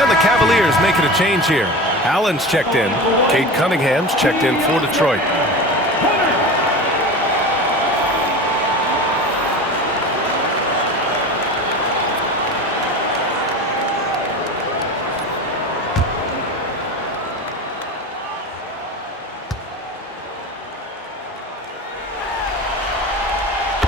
And the Cavaliers making a change here. Allen's checked in. Cade Cunningham's checked in for Detroit.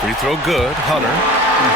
Free throw good. Hunter.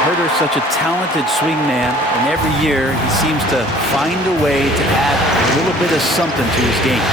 Hunter's such a talented swing man, and every year he seems to find a way to add a little bit of something to his game.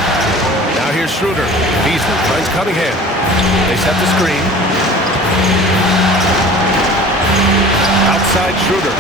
Now here's Schroeder. Beasley finds Cunningham. They set the screen. Outside Schroeder.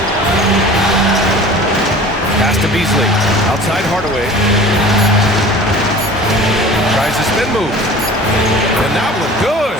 Pass to Beasley. Outside Hardaway. Tries a spin move. And that one good.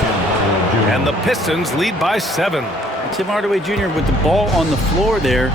And the Pistons lead by 7. Tim Hardaway Jr. with the ball on the floor there.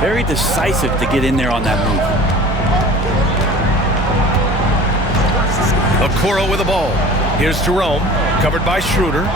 Very decisive to get in there on that move. Okoro with the ball. Here's Jerome, covered by Schroeder.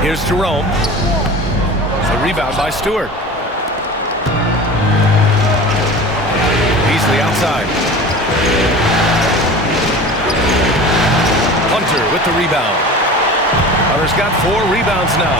Here's Jerome. The rebound by Stewart. Beasley outside. Hunter with the rebound. Hunter's got 4 rebounds now.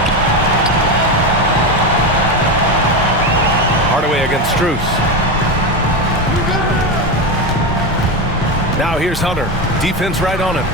Hardaway against Strus. Now here's Hunter. Defense right on him.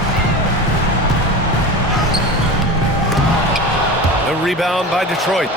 The rebound by Detroit.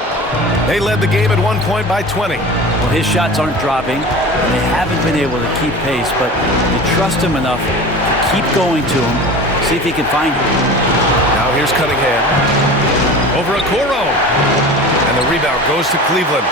They led the game at one point by 20. Well, his shots aren't dropping, and they haven't been able to keep pace, but you trust him enough to keep going to him, see if he can find him. Now here's Cunningham. Over Okoro. And the rebound goes to Cleveland.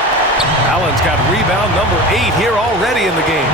Allen's got rebound number 8 here already in the game.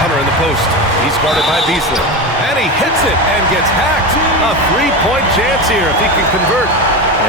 Hunter in the post. He's guarded by Beasley. And he hits it and gets hacked. A 3-point chance here if he can convert.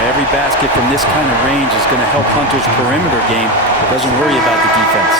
Every basket from this kind of range is going to help Hunter's perimeter game. Doesn't worry about the defense.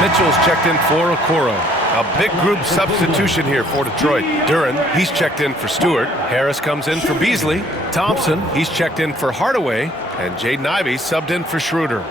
Mitchell's checked in for Okoro. A big group substitution here for Detroit. Duren, he's checked in for Stewart. Harris comes in for Beasley. Thompson, he's checked in for Hardaway. And Jaden Ivey subbed in for Schroeder.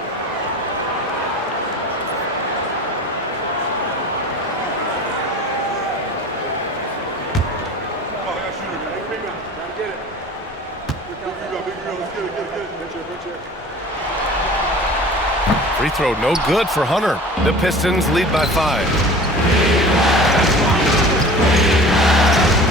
Free throw no good for Hunter. The Pistons lead by 5.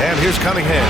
And here's Cunningham.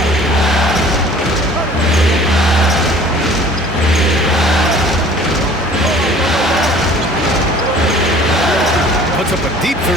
Puts up a deep 3.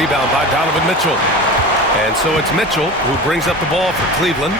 Rebound by Donovan Mitchell. And so it's Mitchell who brings up the ball for Cleveland.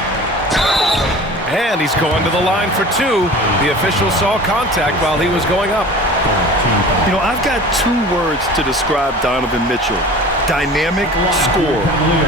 And he's going to the line for 2. The official saw contact while he was going up. You know, I've got 2 words to describe Donovan Mitchell. Dynamic scorer.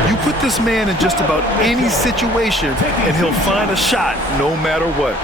You put this man in just about any situation and he'll find a shot no matter what.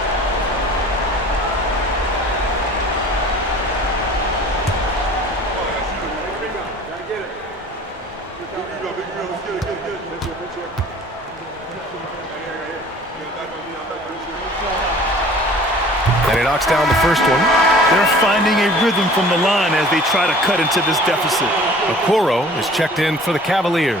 And he knocks down the first one. They're finding a rhythm from the line as they try to cut into this deficit. Okoro is checked in for the Cavaliers.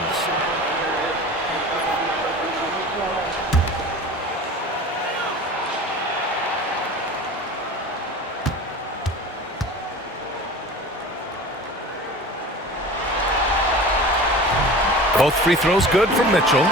Both free throws good from Mitchell.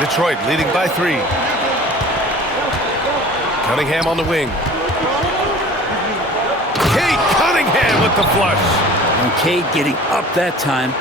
Detroit leading by 3. Cunningham on the wing. Cade Cunningham with the flush. And Cade getting up that time.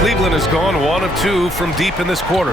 Cleveland has gone 1 of 2 from deep in this quarter.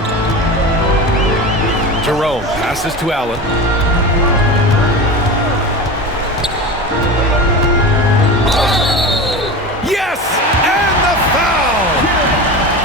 Jerome passes to Allen. Yes! And the foul!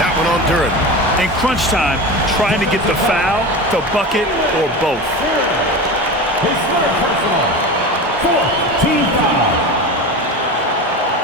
That one on Duren. In crunch time, trying to get the foul, the bucket, or both. His third personal. 4th team foul.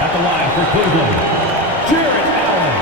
At the line for Cleveland, Jared Allen.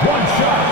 1 shot.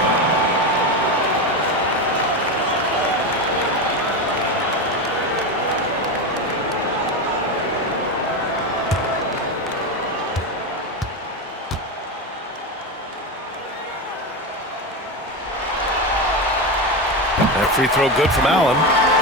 That free throw good from Allen.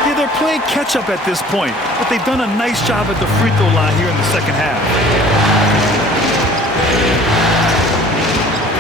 Yeah, they're playing catch-up at this point, but they've done a nice job at the free throw line here in the second half.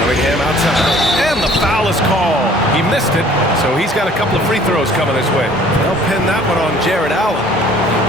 Cunningham outside. And the foul is called. He missed it, so he's got a couple of free throws coming his way. They'll pin that one on Jared Allen.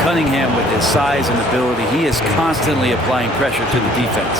Cunningham, with his size and ability, he is constantly applying pressure to the defense.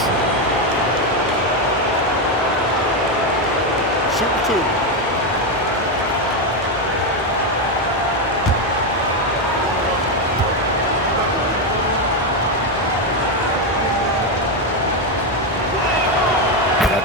Shoot 2.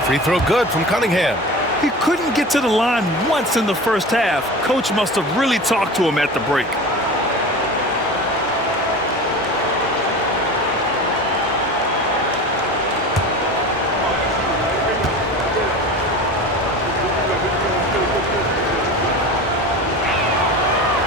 Free throw good from Cunningham. He couldn't get to the line once in the first half. Coach must have really talked to him at the break.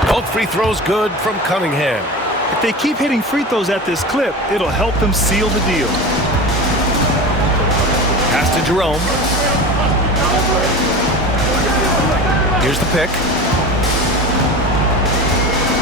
Both free throws good from Cunningham. If they keep hitting free throws at this clip, it'll help them seal the deal. Pass to Jerome. Here's the pick.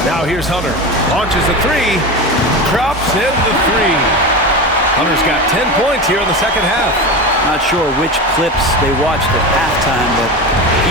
Now here's Hunter. Launches a 3. Drops in the 3. Hunter's got 10 points here in the second half. Not sure which clips they watched at halftime, but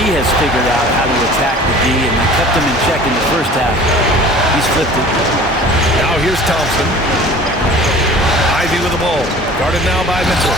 he has figured out how to attack the D, and they kept him in check in the first half. He's flipped it. Now here's Thompson. Ivy with the ball. Guarded now by Mitchell.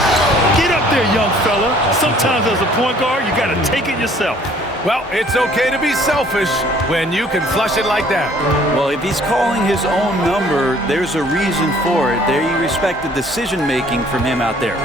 Get up there, young fella. Sometimes as a point guard, you got to take it yourself. Well, it's okay to be selfish when you can flush it like that. Well, if he's calling his own number, there's a reason for it. There you respect the decision-making from him out there.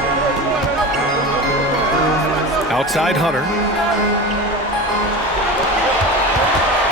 Outside Hunter.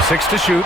6 to shoot.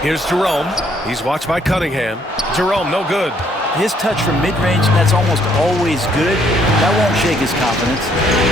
Here's Jerome. He's watched by Cunningham. Jerome, no good. His touch from mid-range, that's almost always good. That won't shake his confidence.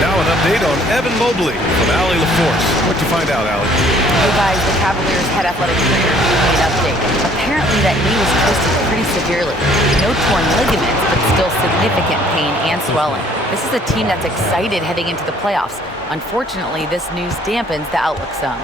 Now an update on Evan Mobley from Allie LaForce. What'd you find out, Allie? Hey guys, the Cavaliers head athletic trainer gave me an update. Apparently that knee was twisted pretty severely. No torn ligaments, but still significant pain and swelling. This is a team that's excited heading into the playoffs. Unfortunately, this news dampens the outlook some.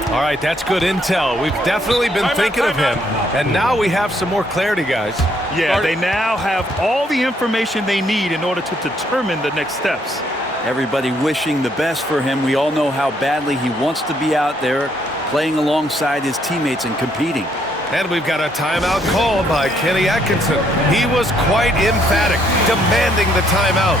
All right, that's good intel. We've definitely been thinking of him, and now we have some more clarity, guys. Yeah, they now have all the information they need in order to determine the next steps. Everybody wishing the best for him. We all know how badly he wants to be out there playing alongside his teammates and competing. And we've got a timeout called by Kenny Atkinson. He was quite emphatic, demanding the timeout,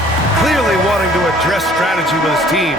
clearly wanting to address strategy with his team.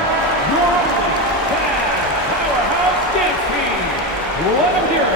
Let him hear it.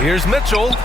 Here's Mitchell.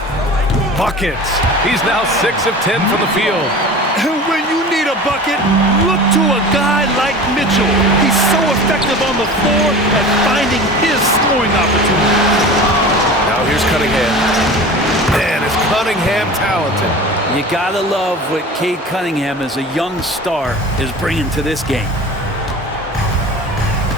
Buckets. He's now 6 of 10 from the field. And when you need a bucket, look to a guy like Mitchell. He's so effective on the floor at finding his scoring opportunities. Now here's Cunningham. Man, is Cunningham talented. You gotta love what Cade Cunningham as a young star is bringing to this game.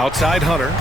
Outside Hunter. 2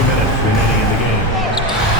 minutes remaining in the game.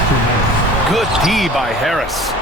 2 minutes. Good D by Harris.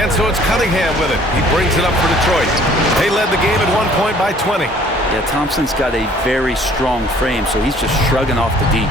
And so it's Cunningham with it. He brings it up for Detroit. They led the game at 1 point by 20. Yeah, Thompson's got a very strong frame, so he's just shrugging off the D.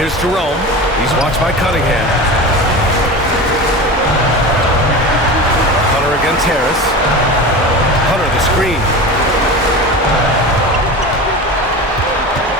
Here's Jerome. He's watched by Cunningham. Hunter against Harris. Hunter the screen.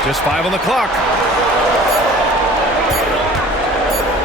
Just 5 on the clock.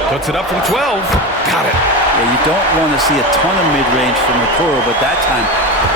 Puts it up from 12. Got it. Yeah, you don't want to see a ton of mid-range from Okoro, but that time,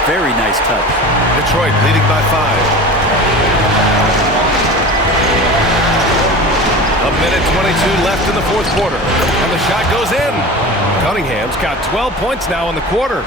very nice touch. Detroit leading by 5. A minute 22 left in the fourth quarter. And the shot goes in. Cunningham's got 12 points now in the quarter.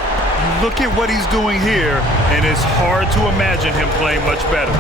Look at what he's doing here, and it's hard to imagine him playing much better.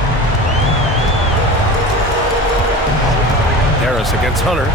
Harris against Hunter.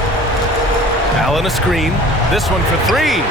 Allen a screen. This one for 3.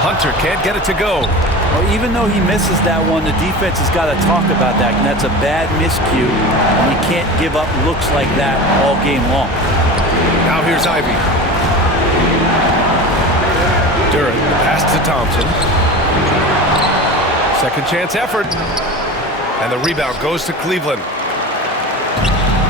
Hunter can't get it to go. Well, even though he misses that one, the defense has got to talk about that, and that's a bad miscue. And you can't give up looks like that all game long. Now here's Ivy. Durant, the pass to Thompson. Second chance effort. And the rebound goes to Cleveland.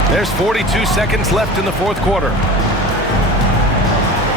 There's 42 seconds left in the fourth quarter.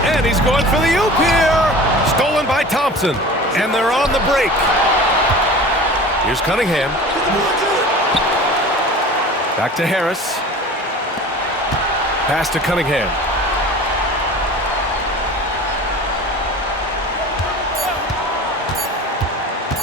And he's going for the oop here. Stolen by Thompson. And they're on the break. Here's Cunningham. Back to Harris. Pass to Cunningham.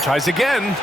Tries again.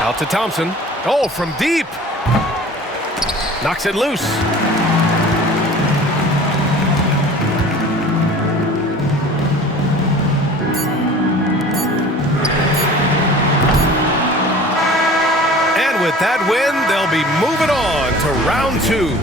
Out to Thompson. Oh, from deep. Knocks it loose. With that win, they'll be moving on to round 2.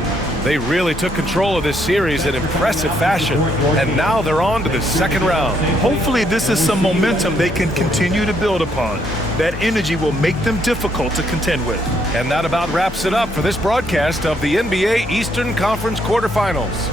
They really took control of this series in impressive fashion, and now they're on to the second round. Hopefully this is some momentum they can continue to build upon. That energy will make them difficult to contend with. And that about wraps it up for this broadcast of the NBA Eastern Conference quarterfinals.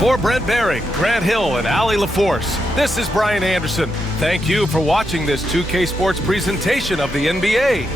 For Brent Behring, Grant Hill, and Allie LaForce, this is Brian Anderson. Thank you for watching this 2K Sports presentation of the NBA.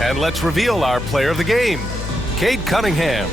And let's reveal our player of the game, Cade Cunningham.